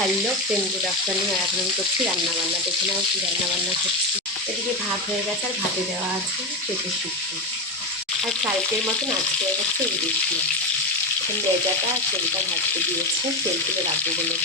Hello friend, good afternoon. এখন আমি করছি রান্নাবান্না। দেখে নাও কী রান্নাবান্না করছি। এদিকে ভাত হয়ে গেছে আর ভাতে দেওয়া আছে পেঁপে শুক্তো আর কালকের মতন আজকে হচ্ছে ইলিশ মাছ। এখন লেজাটা আর তেলটা ভাজতে দিয়েছে, তেল তুলে রাখবো বলে।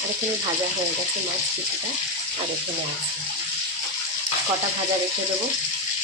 আর এখানে ভাজা হয়ে গেছে মাছ কিছুটা, আর এখানে আছে কটা ভাজা রেখে দেবো।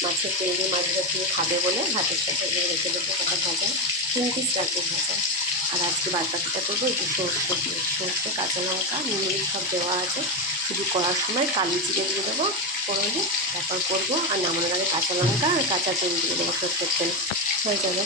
মাছের তেল দিয়ে মাছ দিয়ে খাবে বলে ভাতের সাথে রেখে দেবো কটা ভাজা, 3 পিস রাখবো ভাজা। আর আজকে বাদ বাকিটা করবো একটু সরষে দিয়ে, সরষে কাঁচা লঙ্কা নুন সব দেওয়া আছে। শুধু করার সময় কালি জিরে দিয়ে দেবো করবো, তারপর করবো। আর নামানোর আগে কাঁচা লঙ্কা আর কাঁচা তেল দিয়ে দেবো, সরষের তেল হয়ে যাবে।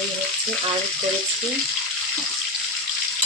এই হচ্ছে আর করেছি।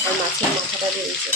আর মাছের মাথাটা রয়েছে,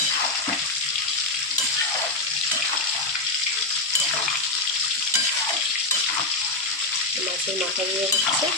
মাছের মাথা দিয়ে হচ্ছে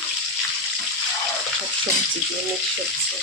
আর সবজি দিয়ে মিক্স সবজি।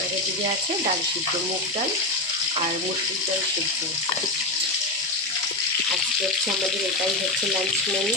আর এদিকে আছে ডাল সিদ্ধ, মুগ ডাল আর মুসুর ডাল সিদ্ধ। আজকে হচ্ছে আমাদের এটাই হচ্ছে লাঞ্চ মেনু।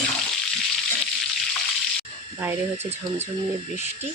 বাইরে হচ্ছে ঝমঝমিয়ে বৃষ্টি।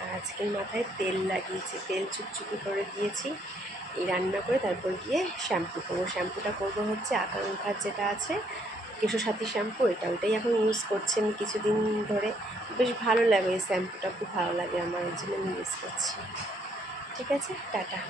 আর আজকের মাথায় তেল লাগিয়েছি, তেল চুপচুপি করে দিয়েছি। এই রান্না করে তারপর গিয়ে শ্যাম্পু করবো। শ্যাম্পুটা করবো হচ্ছে আকাঙ্ক্ষার যেটা আছে কেশসাথী শ্যাম্পু, ওইটাই এখন ইউজ করছি আমি কিছুদিন ধরে। বেশ ভালো লাগে এই শ্যাম্পুটা, খুব ভালো লাগে আমার, ওই জন্য আমি ইউজ করছি। ঠিক আছে, টাটা।